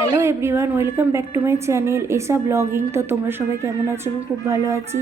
Hello everyone, welcome back to my channel এসা blogging. তো তোমরা সবাই কেমন আছো? আমি খুব ভালো আছি।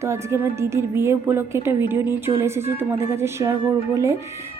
তো আজকে আমার দিদির বিয়ে উপলক্ষে একটা ভিডিও নিয়ে চলে এসেছি তোমাদের কাছে শেয়ার করবো বলে।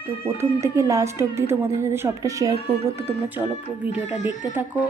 তো প্রথম থেকে লাস্ট অবধি তোমাদের সাথে সবটা শেয়ার করবো। তো তোমরা চলো পুরো ভিডিওটা দেখতে থাকো,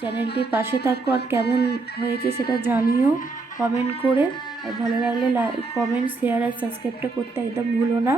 চ্যানেলটির পাশে থাকো, আর কেমন হয়েছে সেটা জানিও কমেন্ট করে। আর ভালো লাগলে লাইক, কমেন্ট, শেয়ার আর সাবস্ক্রাইবটা করতে একদম ভুলো না।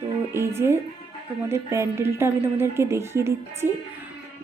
তো এই যে তোমাদের প্যান্ডেলটা আমি তোমাদেরকে দেখিয়ে দিচ্ছি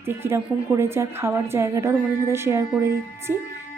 যে কীরকম করেছে, আর খাওয়ার জায়গাটাও তোমাদের সাথে শেয়ার করে দিচ্ছি।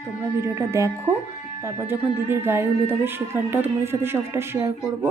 তোমরা ভিডিওটা দেখো, তারপর যখন দিদির গায়ে হলুদ হবে সেখানটাও তোমাদের সাথে সবটা শেয়ার করব।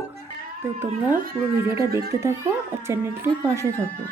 তো তোমরা পুরো ভিডিওটা দেখতে থাকো আর চ্যানেলটির পাশে থাকো।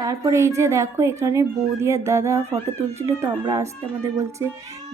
তারপরে এই যে দেখো এখানে বৌদি আর দাদা ফটো তুলছিল। তো আমরা আসতে আমাদের বলছে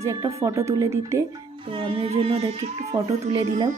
যে একটা ফটো তুলে দিতে। তো আমি ওই জন্য ওদেরকে একটু ফটো তুলে দিলাম।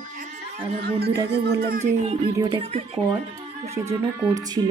আমার বন্ধুটাকে বললাম যে এই ভিডিওটা একটু কর, তো সেজন্য করছিল।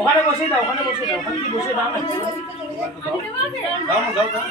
ওখানে বসে দাও, ওখানে বসে দাও, ওখানে বসে দাও না। দাও না, দাও দাও।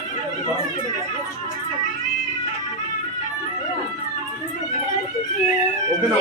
ওকে না,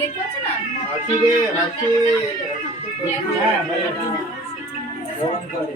দেখতে পাচ্ছ না? হাসি রে, হাসি। হ্যাঁ ভাই। গরম করে।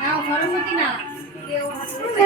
না, সরস্বতী না। কেউ হাসছে।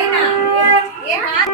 এ না। এ হাত।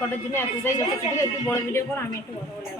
ফটোর জন্য এতটাই যথেষ্ট, একটু বড় ভিডিও কর, আমি একটু বড় বলে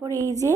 তারপরে এই যে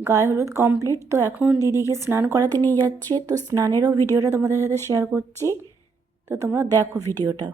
গায়ে হলুদ কমপ্লিট। তো এখন দিদিকে স্নান করাতে নিয়ে যাচ্ছে। তো স্নানেরও ভিডিওটা তোমাদের সাথে শেয়ার করছি, তো তোমরা দেখো ভিডিওটা।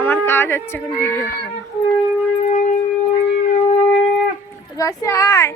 আমার কাজ হচ্ছে এখন ভিডিও আয়।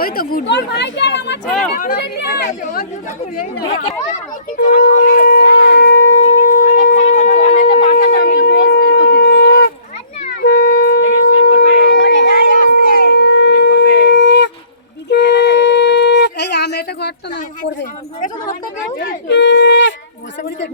ওই তো গুড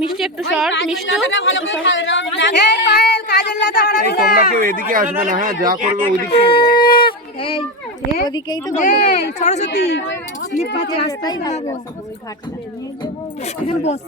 মিষ্টি একটু শর্ট, মিষ্টি তোমরা কেউ এদিকে আসবে না, হ্যাঁ যা করবে ওইদিকে। ওদিকেই তো সরস্বতী স্লিপ আছে, রাস্তায় যাবো এখানে বস।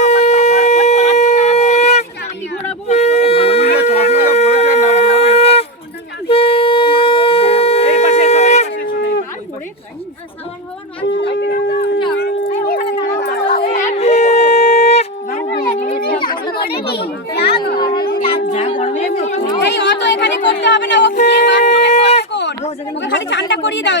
খালি চানটা করিয়ে দাও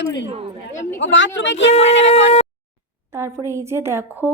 এমনি ও বাথরুমে গিয়ে করে নেবে তারপরে এই যে দেখো,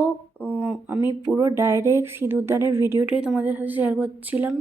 আমি পুরো ডাইরেক্ট সিঁদুরদানের ভিডিওটাই তোমাদের সাথে শেয়ার করছিলাম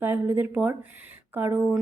গায়ে হলুদের পর। কারণ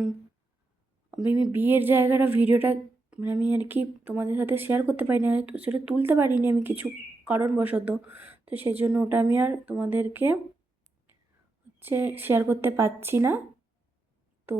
আমি বিয়ের জায়গাটা ভিডিওটা মানে আমি আর কি তোমাদের সাথে শেয়ার করতে পারিনি, তো সেটা তুলতে পারিনি আমি কিছু কারণবশত। তো সেই জন্য ওটা আমি আর তোমাদেরকে হচ্ছে শেয়ার করতে পারছি না। তো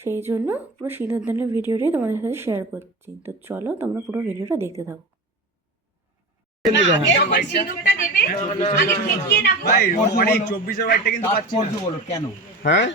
সেই জন্য পুরো সিঁদুরদানের ভিডিওটাই তোমাদের সাথে শেয়ার করছি। তো চলো তোমরা পুরো ভিডিওটা দেখতে থাকো। হ্যাঁ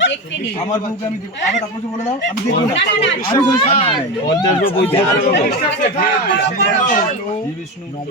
আমার বউকে আমি দেব, আমার তারপর বলে দাও, আমি দেখবো না।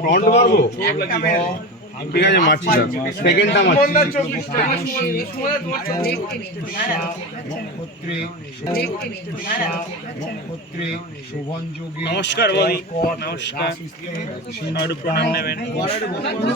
ফ্রন্ট মারবো, ঠিক আছে মারছি না, সেকেন্ডটা মারছি। নমস্কার বলি, নমস্কার, একটু প্রণাম নেবেন।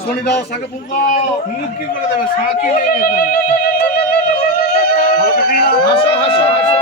শনি দাও সাকে মুখ কি বলে দেবে, সাকি নেই এখানে। হাসো হাসো হাসো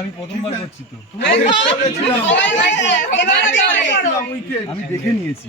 আমি প্রথমবার করছি তো, আমি দেখে নিয়েছি।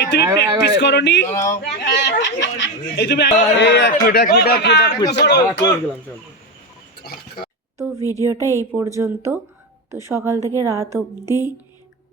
এই তুমি প্র্যাকটিস করনি, এই তুমি তো ভিডিওটা এই পর্যন্ত। তো সকাল থেকে রাত অবধি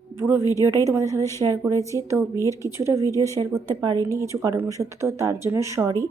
পুরো ভিডিওটাই তোমাদের সাথে শেয়ার করেছি। তো বিয়ের কিছুটা ভিডিও শেয়ার করতে পারিনি কিছু কারণবশত, তো তার জন্য সরি।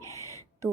তো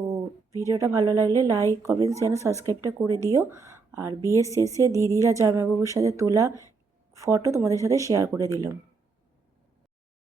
ভিডিওটা ভালো লাগলে লাইক কমেন্ট শেয়ার সাবস্ক্রাইবটা করে দিও। আর বিয়ের শেষে দিদিরা জামাইবাবুর সাথে তোলা ফটো তোমাদের সাথে শেয়ার করে দিলাম।